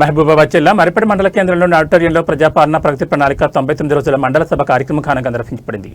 మహబూబాబాద్ జిల్లా మరిపేట మండల కేంద్రంలోని ఆడిటోరియంలో ప్రజాపాలన ప్రగతి ప్రణాళిక 99 రోజుల మండల సభ కార్యక్రమం ఘనంగా నిర్వహించబడింది.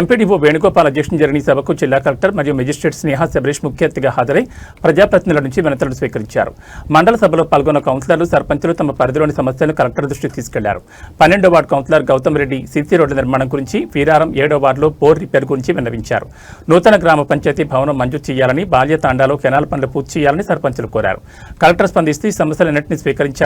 ఎంపీడీఓ వేణుగోపాల్ అధ్యక్షతన జరిగిన సభకు జిల్లా కలెక్టర్ మరియు మెజిస్ట్రేట్ స్నేహ శబరీష్ ముఖ్య అతిథిగా హాజరై ప్రజాప్రతినిధుల నుంచి వినతులను స్వీకరించారు. మండల సభలో పాల్గొన్న కౌన్సిలర్లు, సర్పంచులు తమ పరిధిలోని సమస్యలను కలెక్టర్ దృష్టికి తీసుకెళ్లారు. 12వ ward councillor Gautam Reddy CC రోడ్ల నిర్మాణం గురించి, వీరారం 7వ వార్డులో బోర్ రిపేర్ గురించి విన్నవించారు. నూతన గ్రామ పంచాయతీ భవనం మంజూరు చేయాలని, బాల్య తాండాలో కెనాల్ పనులు పూర్తి చేయాలని సర్పంచులు కోరారు. కలెక్టర్ స్పందిస్తూ ఈ సమస్యలన్నింటినీ స్వీకరించామని,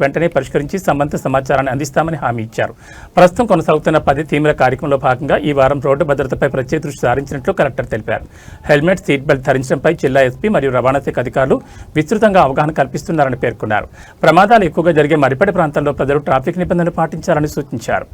వెంటనే పరిష్కరించి సంబంధిత సమాచారాన్ని అందిస్తామని హామీ ఇచ్చారు. ప్రస్తుతం కొనసాగుతున్న 10 థీమ్ల కార్యక్రమంలో భాగంగా ఈ వారం రోడ్డు భద్రతపై ప్రత్యేక దృష్టి సారించినట్లు కలెక్టర్ తెలిపారు. హెల్మెట్, సీట్ బెల్ట్ ధరించడంపై జిల్లా ఎస్పీ మరియు రవాణా శాఖ అధికారులు విస్తృతంగా అవగాహన కల్పిస్తున్నారని పేర్కొన్నారు. ప్రమాదాలు ఎక్కువగా జరిగే మరిపేట ప్రాంతంలో ప్రజలు ట్రాఫిక్ నిబంధనలు పాటించాలని సూచించారు.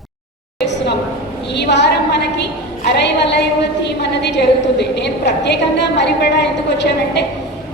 ఈ వారం మనకి అరైవలైవ్ థీమ్ అన్నది జరుగుతుంది. నేను ప్రత్యేకంగా మరిపేట ఎందుకు వచ్చానంటే,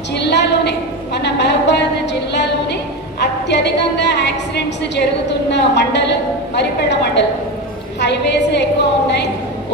జిల్లాలోనే మన మహబూబాబాద్ జిల్లాలోనే అత్యధికంగా యాక్సిడెంట్స్ జరుగుతున్న మండలం మరిపేట మండలం. హైవేస్ ఎక్కువ ఉన్నాయి,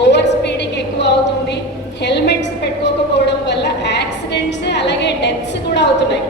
ఓవర్ స్పీడింగ్ ఎక్కువ అవుతుంది, హెల్మెట్స్ పెట్టుకోకపోవడం వల్ల యాక్సిడెంట్స్ అలాగే డెత్స్ కూడా అవుతున్నాయి.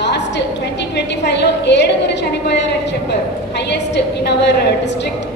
లాస్ట్ 2025లో 7 చనిపోయారని చెప్పారు, highest in our district.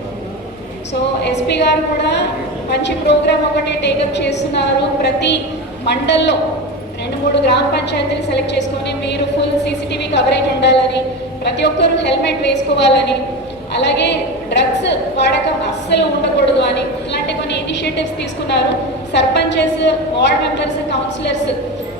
So SP గారు కూడా మంచి ప్రోగ్రామ్ ఒకటి టేకప్ చేస్తున్నారు. ప్రతి మండల్లో 2-3 గ్రామ పంచాయతీలు సెలెక్ట్ చేసుకొని మీరు ఫుల్ సీసీటీవీ కవరేజ్ ఉండాలని, ప్రతి ఒక్కరూ హెల్మెట్ వేసుకోవాలని, అలాగే డ్రగ్స్ వాడకం అస్సలు ఉండకూడదు అని ఇలాంటి కొన్ని ఇనిషియేటివ్స్ తీసుకున్నారు. సర్పంచెస్, వార్డ్ మెంబర్స్, కౌన్సిలర్స్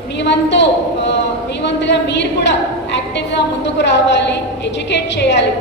మీ వంతుగా మీరు కూడా యాక్టివ్గా ముందుకు రావాలి, ఎడ్యుకేట్ చేయాలి.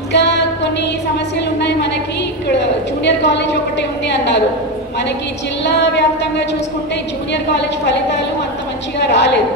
ఇంకా కొన్ని సమస్యలు ఉన్నాయి మనకి. ఇక్కడ జూనియర్ కాలేజ్ ఒకటి ఉంది అన్నారు. మనకి జిల్లా వ్యాప్తంగా చూసుకుంటే జూనియర్ కాలేజ్ ఫలితాలు అంత మంచిగా రాలేదు.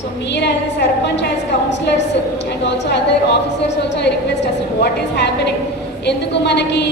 సో మీరు as a sarpanch, as councillors and also other officers also I request, అసలు వాట్ ఈస్ హ్యాపెనింగ్, ఎందుకు మనకి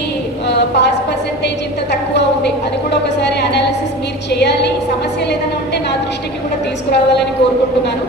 పాస్ పర్సెంటేజ్ ఇంత తక్కువ ఉంది, అది కూడా ఒకసారి అనాలిసిస్ మీరు చేయాలి. సమస్యలు ఏదైనా ఉంటే నా దృష్టికి కూడా తీసుకురావాలని కోరుకుంటున్నాను.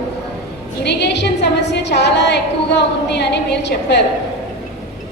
ఇరిగేషన్ సమస్య చాలా ఎక్కువగా ఉంది అని మీరు చెప్పారు.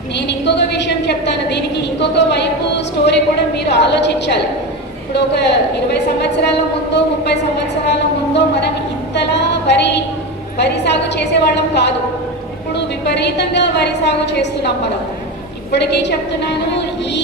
నేను ఇంకొక విషయం చెప్తాను, దీనికి ఇంకొక వైపు స్టోరీ కూడా మీరు ఆలోచించాలి. ఇప్పుడు ఒక 20 సంవత్సరాల ముందో 30 సంవత్సరాల ముందో మనం ఇంతలా వరి సాగు చేసేవాళ్ళం కాదు. ఇప్పుడు విపరీతంగా వరి సాగు చేస్తున్నాం మనం. ఇప్పటికీ చెప్తున్నాను, ఈ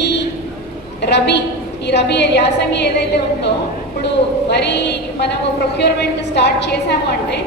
రబీ యాసంగి ఏదైతే ఉందో, ఇప్పుడు వరి మనము ప్రొక్యూర్మెంట్ స్టార్ట్ చేశాము అంటే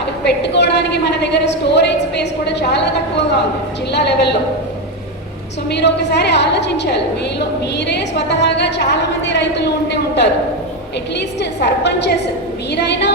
అవి పెట్టుకోవడానికి మన దగ్గర స్టోరేజ్ స్పేస్ కూడా చాలా తక్కువగా ఉంది జిల్లా లెవెల్లో. సో మీరు ఒకసారి ఆలోచించాలి. మీరే స్వతహాగా చాలామంది రైతులు ఉంటే ఉంటారు. అట్లీస్ట్ సర్పంచెస్ మీరైనా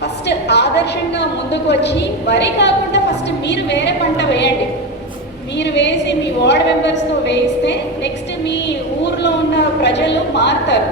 ఫస్ట్ ఆదర్శంగా ముందుకు వచ్చి వరి కాకుండా ఫస్ట్ మీరు వేరే పంట వేయండి. మీరు వేసి మీ వార్డ్ మెంబర్స్తో వేయిస్తే నెక్స్ట్ మీ ఊర్లో ఉన్న ప్రజలు మారుతారు.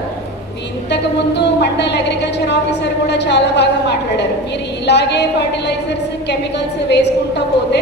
ఇంతకుముందు మండల్ అగ్రికల్చర్ ఆఫీసర్ కూడా చాలా బాగా మాట్లాడారు. మీరు ఇలాగే ఫర్టిలైజర్స్, కెమికల్స్ వేసుకుంటూ పోతే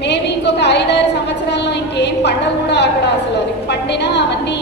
మేబీ ఇంకొక 5-6 సంవత్సరాల్లో ఇంకేం పంటలు కూడా అక్కడ అసలు అది పండినా అవన్నీ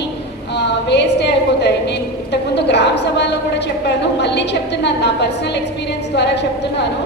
వేస్టే అయిపోతాయి. నేను ఇంతకుముందు గ్రామ సభలో కూడా చెప్పాను, మళ్ళీ చెప్తున్నాను, నా పర్సనల్ ఎక్స్పీరియన్స్ ద్వారా చెప్తున్నాను.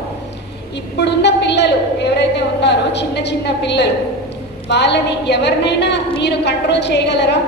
ఇప్పుడున్న పిల్లలు ఎవరైతే ఉన్నారో, చిన్న పిల్లలు, వాళ్ళని ఎవరినైనా మీరు కంట్రోల్ చేయగలరా?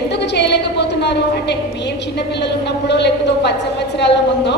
ఎందుకు చేయలేకపోతున్నారు అంటే, మేము చిన్నపిల్లలు ఉన్నప్పుడు లేకపోతే 10 సంవత్సరాల ముందో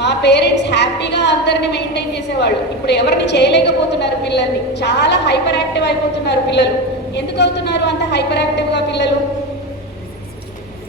మా పేరెంట్స్ హ్యాపీగా అందరినీ మెయింటైన్ చేసేవాళ్ళు. ఇప్పుడు ఎవరిని చేయలేకపోతున్నారు పిల్లల్ని. చాలా హైపర్ యాక్టివ్ అయిపోతున్నారు పిల్లలు. ఎందుకు అవుతున్నారు అంత హైపర్ యాక్టివ్గా పిల్లలు?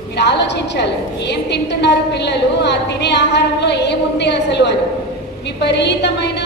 మీరు ఆలోచించాలి. ఏం తింటున్నారు పిల్లలు, ఆ తినే ఆహారంలో ఏముంది అసలు అని. విపరీతమైన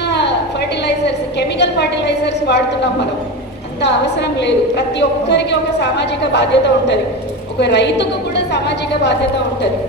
ఫర్టిలైజర్స్, కెమికల్ ఫర్టిలైజర్స్ వాడుతున్నాం మనం. అంత అవసరం లేదు. ప్రతి ఒక్కరికి ఒక సామాజిక బాధ్యత ఉంటుంది, ఒక రైతుకు కూడా సామాజిక బాధ్యత ఉంటుంది.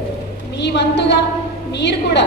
మీ వంతుగా మీరు కూడా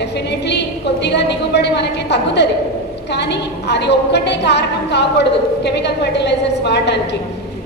డెఫినెట్లీ కొద్దిగా దిగుబడి మనకి తగ్గుతుంది, కానీ అది ఒక్కటే కారణం కాకూడదు కెమికల్ ఫర్టిలైజర్స్ వాడడానికి.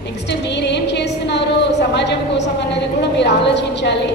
నెక్స్ట్ మీరేం చేస్తున్నారు సమాజం కోసం అన్నది కూడా మీరు ఆలోచించాలి.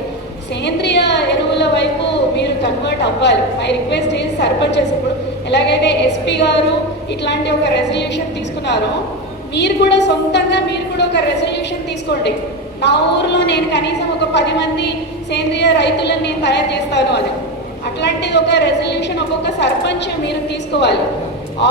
సేంద్రియ ఎరువుల వైపు మీరు కన్వర్ట్ అవ్వాలి. మై రిక్వెస్ట్ ఈజ్ సర్పంచెస్, ఇప్పుడు ఎలాగైతే ఎస్పీ గారు ఇట్లాంటి ఒక రెజల్యూషన్ తీసుకున్నారో, మీరు కూడా సొంతంగా మీరు కూడా ఒక రెజల్యూషన్ తీసుకోండి. నా ఊరిలో నేను కనీసం ఒక 10 మంది సేంద్రియ రైతులను నేను తయారు చేస్తాను అని. అట్లాంటిది ఒక రెజల్యూషన్ ఒక్కొక్క సర్పంచ్ మీరు తీసుకోవాలి.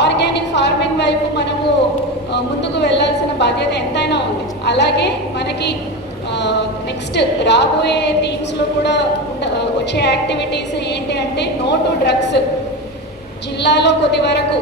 ఆర్గానిక్ ఫార్మింగ్ వైపు మనము ముందుకు వెళ్ళాల్సిన బాధ్యత ఎంతైనా ఉంది. అలాగే మనకి నెక్స్ట్ రాబోయే థీమ్స్లో కూడా వచ్చే యాక్టివిటీస్ ఏంటి అంటే, నో టు డ్రగ్స్. జిల్లాలో కొద్ది వరకు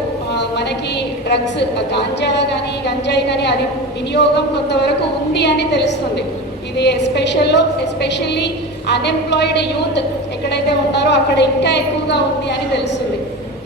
మన మనకి డ్రగ్స్ గాంజా కానీ గంజాయి కానీ అది వినియోగం కొంతవరకు ఉంది అని తెలుస్తుంది. ఇది ఎస్పెషల్లీ అన్ఎంప్లాయిడ్ యూత్ ఎక్కడైతే ఉంటారో అక్కడ ఇంకా ఎక్కువగా ఉంది అని తెలుస్తుంది.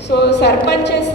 సో సర్పంచెస్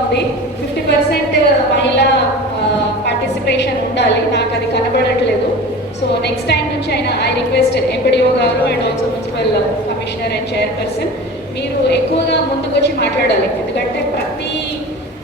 ఉంది 50% మహిళా పార్టిసిపేషన్ ఉండాలి, నాకు అది కనబడట్లేదు. సో నెక్స్ట్ టైం నుంచి అయినా ఐ రిక్వెస్ట్ ఎంపీడీఓ గారు and also municipal commissioner and chairperson మీరు ఎక్కువగా ముందుకొచ్చి మాట్లాడాలి. ఎందుకంటే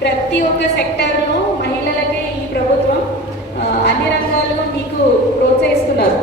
ప్రతి ఒక్క సెక్టార్లో మహిళలకే ఈ ప్రభుత్వం అన్ని రంగాల్లో మీకు ప్రోత్సహిస్తున్నారు.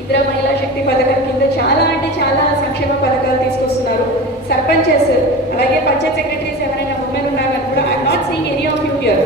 ఇతర మహిళా శక్తి పథకం కింద చాలా సంక్షేమ పథకాలు తీసుకొస్తున్నారు. సర్పంచెస్ అలాగే పంచాయత్ సెక్రటరీస్ ఎవరైనా ఉమెన్ ఉన్నారని కూడా I'm not seeing any of you here.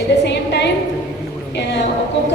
At the same time ఒక్కొక్క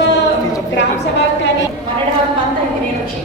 గ్రామ సభ కానీ 1.5 month అయింది నేను వచ్చి.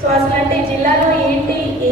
సో అసలు అంటే జిల్లాలో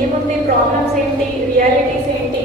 ఏముంది, ప్రాబ్లమ్స్ ఏంటి, రియాలిటీస్ ఏంటి,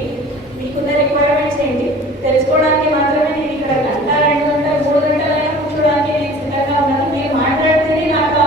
మీకున్న రిక్వైర్మెంట్స్ ఏంటి తెలుసుకోవడానికి మాత్రమే నేను ఇక్కడ 1 గంట 2 గంటలు 3 గంటలైనా కూర్చోడానికి నేను సిద్ధంగా ఉన్నాను. మీరు మాట్లాడితేనే నాకు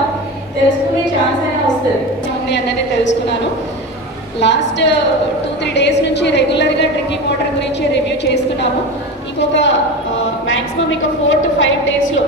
తెలుసుకునే ఛాన్స్ అయినా వస్తుంది అన్నది తెలుసుకున్నాను. లాస్ట్ 2-3 days నుంచి రెగ్యులర్గా డ్రింకింగ్ వాటర్ గురించి రివ్యూ చేస్తున్నాము. ఇంకొక మ్యాక్సిమం 4 to 5 daysలో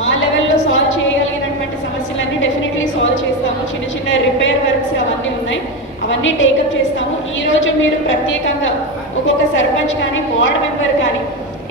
మా లెవెల్లో సాల్వ్ చేయగలిగినటువంటి సమస్యలన్నీ డెఫినెట్లీ సాల్వ్ చేస్తాము. చిన్న రిపేర్ వర్క్స్ అవన్నీ ఉన్నాయి, అవన్నీ టేకప్ చేస్తాము. ఈరోజు మీరు ప్రత్యేకంగా ఒక్కొక్క సర్పంచ్ కానీ వార్డ్ మెంబర్ కానీ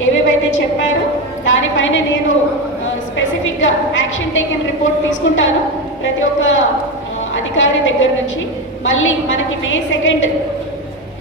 ఏవేవైతే చెప్పారో దానిపైన నేను స్పెసిఫిక్గా యాక్షన్ టేకెన్ రిపోర్ట్ తీసుకుంటాను ప్రతి ఒక్క అధికారి దగ్గర నుంచి. మళ్ళీ మనకి May 2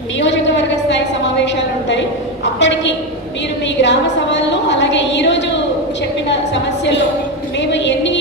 నియోజకవర్గ స్థాయి సమావేశాలు ఉంటాయి. అప్పటికి మీరు మీ గ్రామ సభల్లో అలాగే ఈరోజు చెప్పిన సమస్యల్లో మేము ఎన్ని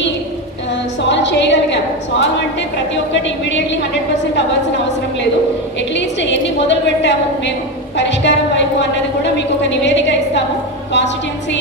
సాల్వ్ చేయగలిగాం, సాల్వ్ అంటే ప్రతి ఒక్కటి ఇమీడియట్లీ 100% అవ్వాల్సిన అవసరం లేదు, అట్లీస్ట్ ఎన్ని మొదలు పెట్టాము మేము పరిష్కారం వైపు అన్నది కూడా మీకు ఒక నివేదిక ఇస్తాము కాన్స్టిట్యున్సీ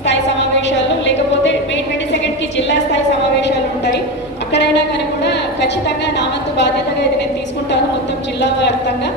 స్థాయి సమావేశాలు. లేకపోతే May 22కి జిల్లా స్థాయి సమావేశాలు ఉంటాయి, అక్కడైనా కానీ కూడా ఖచ్చితంగా నా వంతు బాధ్యతగా ఇది నేను తీసుకుంటాను. మొత్తం జిల్లా వ్యాప్తంగా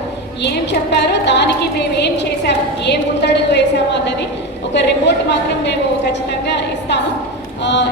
ఏం చెప్పారో దానికి మేము ఏం చేశాము, ఏం ముందడుగు వేసాము అన్నది ఒక రిపోర్ట్ మాత్రం మేము ఖచ్చితంగా ఇస్తాము.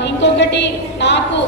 ఇంకొకటి నాకు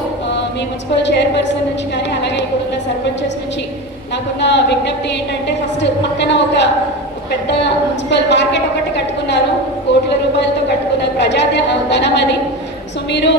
మీ మున్సిపల్ చైర్పర్సన్ నుంచి కానీ అలాగే ఇప్పుడున్న సర్పంచెస్ నుంచి నాకున్న విజ్ఞప్తి ఏంటంటే, ఫస్ట్ పక్కన ఒక పెద్ద మున్సిపల్ మార్కెట్ ఒకటి కట్టుకున్నారు, కోట్ల రూపాయలతో కట్టుకున్నారు, ప్రజాధనం అది. సో మీరు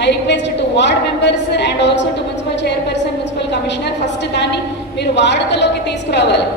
my request to ward members and also to municipal chairperson, municipal commissioner, first దాన్ని మీరు వాడుకలోకి తీసుకురావాలి.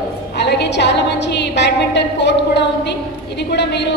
అలాగే చాలా మంచి బ్యాడ్మింటన్ కోర్ట్ కూడా ఉంది, ఇది కూడా మీరు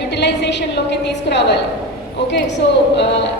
యూటిలైజేషన్లోకి తీసుకురావాలి. ఓకే, సో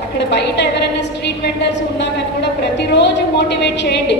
అక్కడ బయట ఎవరైనా స్ట్రీట్ వెండర్స్ ఉన్నా కానీ కూడా ప్రతిరోజు మోటివేట్ చేయండి,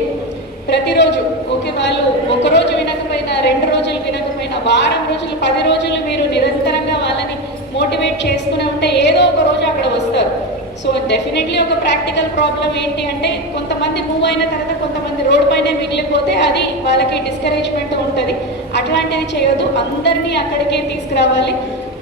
ప్రతిరోజు. ఓకే, వాళ్ళు ఒకరోజు వినకపోయినా 2 రోజులు వినకపోయినా వారం రోజులు 10 రోజులు మీరు నిరంతరంగా వాళ్ళని మోటివేట్ చేసుకునే ఉంటే ఏదో ఒక రోజు అక్కడ వస్తారు. సో డెఫినెట్లీ ఒక ప్రాక్టికల్ ప్రాబ్లం ఏంటి అంటే, కొంతమంది మూవ్ అయిన తర్వాత కొంతమంది రోడ్ పైనే మిగిలిపోతే అది వాళ్ళకి డిస్కరేజ్మెంట్ ఉంటుంది. అట్లాంటిది చేయొద్దు, అందరినీ అక్కడికే తీసుకురావాలి.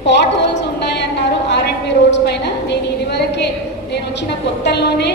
పాట్ హోల్స్ ఉన్నాయన్నారు R&B రోడ్స్ పైన. నేను ఇదివరకే నేను వచ్చిన కొత్తల్లోనే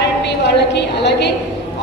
R&B వాళ్ళకి అలాగే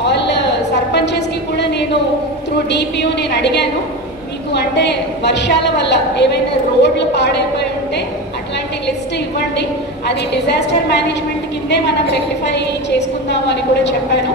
ఆల్ సర్పంచెస్కి కూడా నేను త్రూ DPO నేను అడిగాను, మీకు అంటే వర్షాల వల్ల ఏవైనా రోడ్లు పాడైపోయి ఉంటే అట్లాంటి లిస్ట్ ఇవ్వండి, అది డిజాస్టర్ మేనేజ్మెంట్ కిందే మనం రెక్టిఫై చేసుకుందాము అని కూడా చెప్పాను.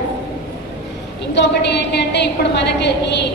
ఇంకొకటి ఏంటి అంటే, ఇప్పుడు మనకి ఈ